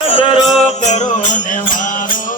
કરો કરો ને મારો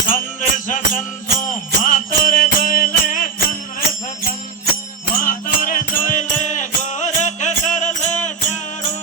ચંદ્ર સતંતો માતરે દોયલે ચંદ્ર સતંત માતરે દોયલે ગોરખ કરલે ચારો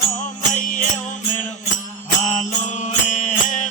રોમૈયે ઉમેળ હાલો રે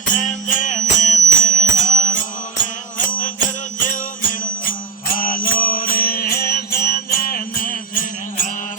સંજે ને સરહારો રે સતગુરુ જેવ મેળ હાલો રે સંજે ને સરહારા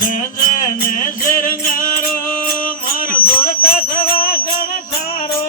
સંજને શરંગારો મારો સુરત સવા ગણ સારો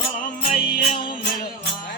રોમૈયે ઉમેળ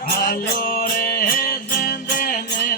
હાલો રે સંજને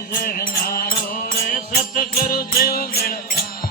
શરંગારો રે સતગુરુ જેવ મેળ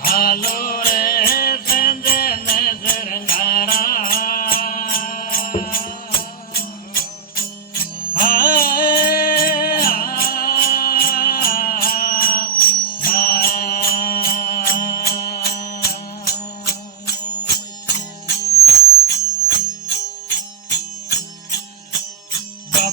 હાલો રે સંજને શરંગારા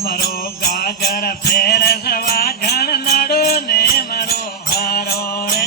મરો ગાગર ફેર સવા ગણ નડો ને મરો હારો રે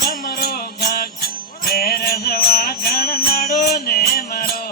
કમરો ગાગ ફેર સવા ગણ નડો ને મરો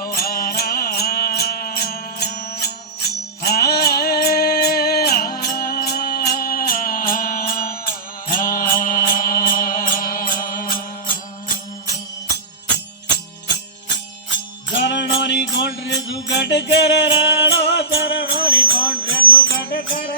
ચરણોરી કોંઠરે સુગડ કર રાણો ચરણોરી કોંઠરે સુગડ કર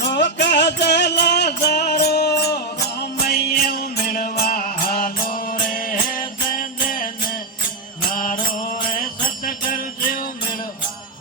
લોકા ચલા સારો રોમૈયે ઉમેળવા હાલો રે સંજને મારો રે સતગુરુ જેવ મેળ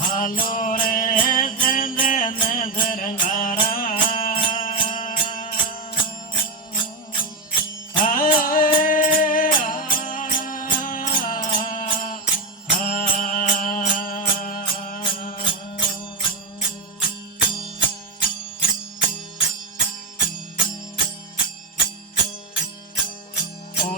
હાલો રે સંજને સરંગારા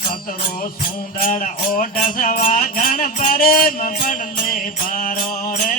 સતરો સુંદર ઓઢ સવા ગણ પરે પડલે પારો રે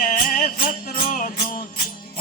સતરો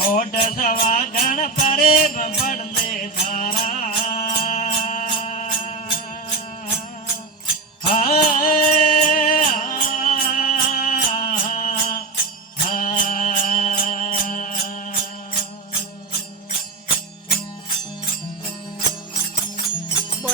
ઓઢ સવા ગણ પરે પડલે પારા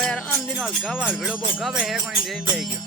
यार अंदिन गावा भिड़ो बो गावे है कोनी जई बे गयो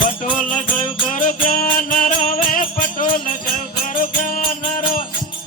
पटोल गयो करो गानरो वे पटोल गयो करो गानरो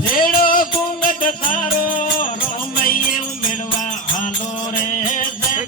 जेड़ो घूंघट सारो रोमैये उमेड़वा हालो रे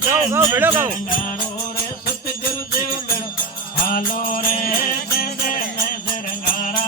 गाओ भिड़ो गाओ रे सतगुरु देव मेड़ हालो रे सरंगारा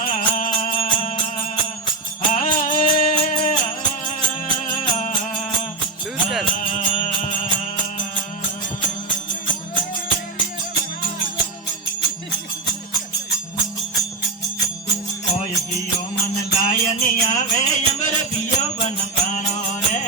मन गायनी आवे यमर पियो बन पानो रे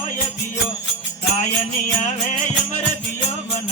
ओय पियो गायनी आवे यमर पियो बन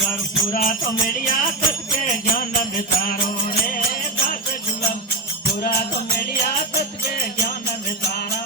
ગણપુરા તો મેળિયા તત્કે જ્ઞાન વિતારો રે દાસ ગુલામ પુરા તો મેળિયા તત્કે જ્ઞાન વિતારા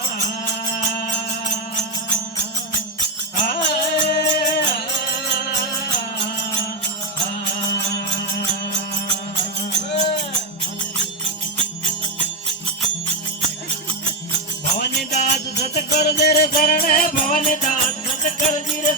ભવાની દાસ સત કર દે રે શરણે ભવાની દાસ સત કર દી રે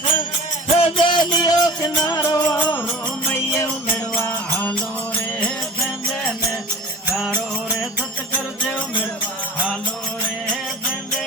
સજલિયો કિનારો રોમૈયે ઉમેરવા હાલો રે સંજને તારો રે સત કર દે ઉમેરવા હાલો રે સંજને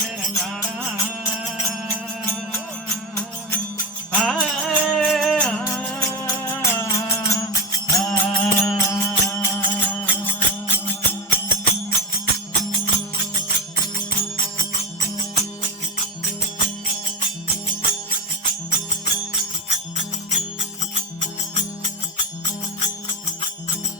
સરંગારા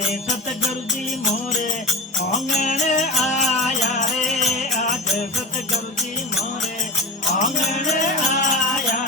रे सतगुरुजी मोरे आंगण आया रे आज सतगुरुजी मोरे आंगण आया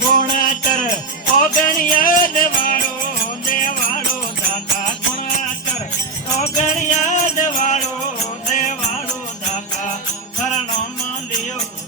गुणाकर ओगणिया देवाड़ो दाता गुणाकर ओगणिया देवाड़ो दाता शरणो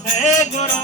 हे गुरु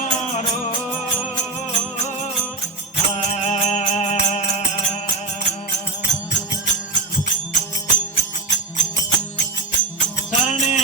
शरणे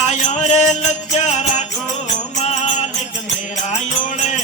आयो रे लज्जा राखो मालिक मेरा योड़े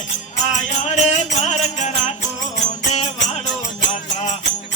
आयो रे मार्ग राखो देवाड़ो दाता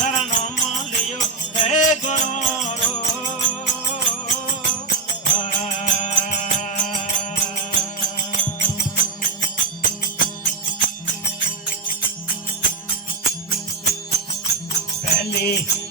शरणो मालियो हे गुरु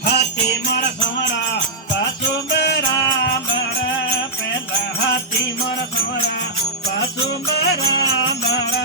हाथी मोर समरा पासु मेरा मरा पहला हाथी मोर समरा पासु मेरा मरा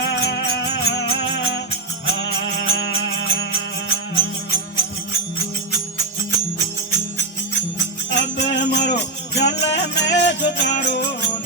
अब मरो जल में सुधारो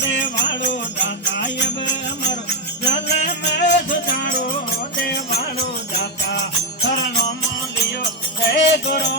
देवाड़ो दाता अब मरो जल में सुधारो देवाड़ो दाता शरणो मालियो हे गुरु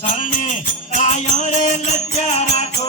शरणे आयो रे लज्जा राखो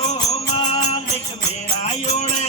मालिक मेरा योड़े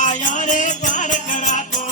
आयो रे बालक राखो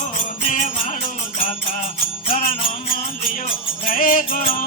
देवाड़ो दाता शरणो मालियो हे गुरु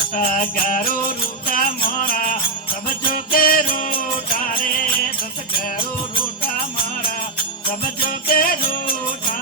सतगुरु रूटा मारा सब जो के रूटा रे सतगुरु रूटा मारा सब जो के रूटा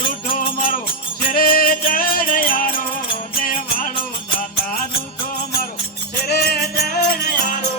रूठो मारो सिरे जड़ यारो देवाड़ो दाता रूठो मारो सिरे जड़ यारो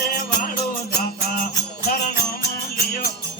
देवाड़ो दाता शरणो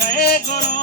हे गुरु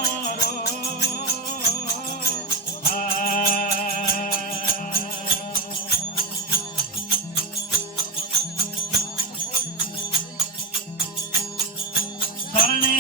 शरणे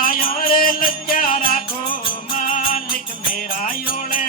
आयो रे लज्जा राखो मालिक मेरा योड़े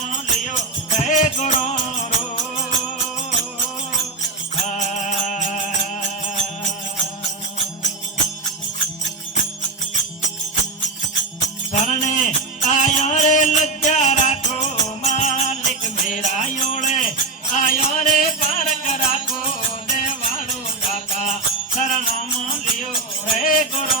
शरणम लियो रे गुरु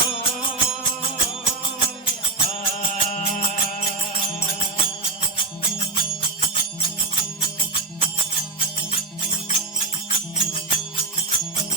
रो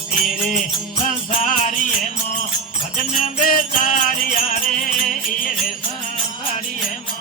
तेरे संसारी मो भजन बेदारिया रे तेरे संसारी मो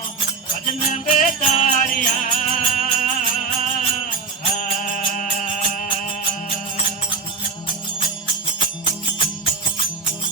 भजन बेदारिया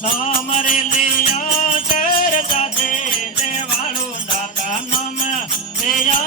नाम रे लिया कर दादे देवाड़ो दाता नाम लिया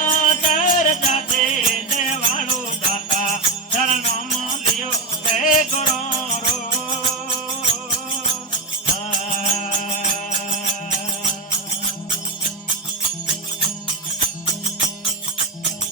कर दादे देवाड़ो दाता शरणम लियो रे गुरु रो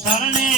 शरणे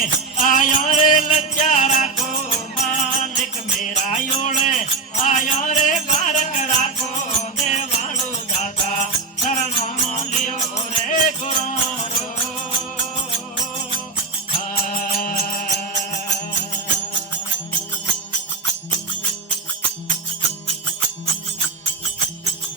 आयो रे लचारा को मालिक मेरा योड़े आयो रे बारक राखो देवाड़ो दाता शरणम लियो रे गुरु रो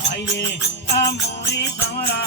भाई अमोरी समरा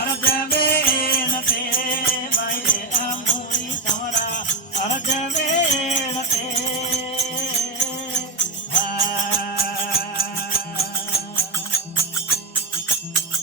अर्ज वेन ते भाई अमोरी समरा अर्ज वेन ते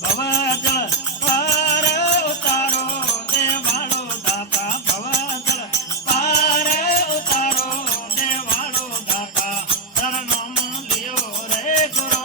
भवजल पार उतारो देवाड़ो दाता भवजल पार उतारो देवाड़ो दाता शरणम लियो रे गुरु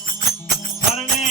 शरणे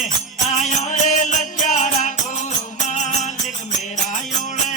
आयो रे लचारा को मालिक मेरा योड़े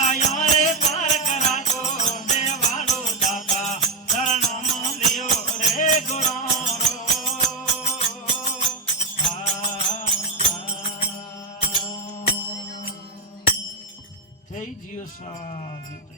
आयो रे पार करा को देवाड़ो दाता शरणम लियो रे गुरु થઈ ગયો સાજી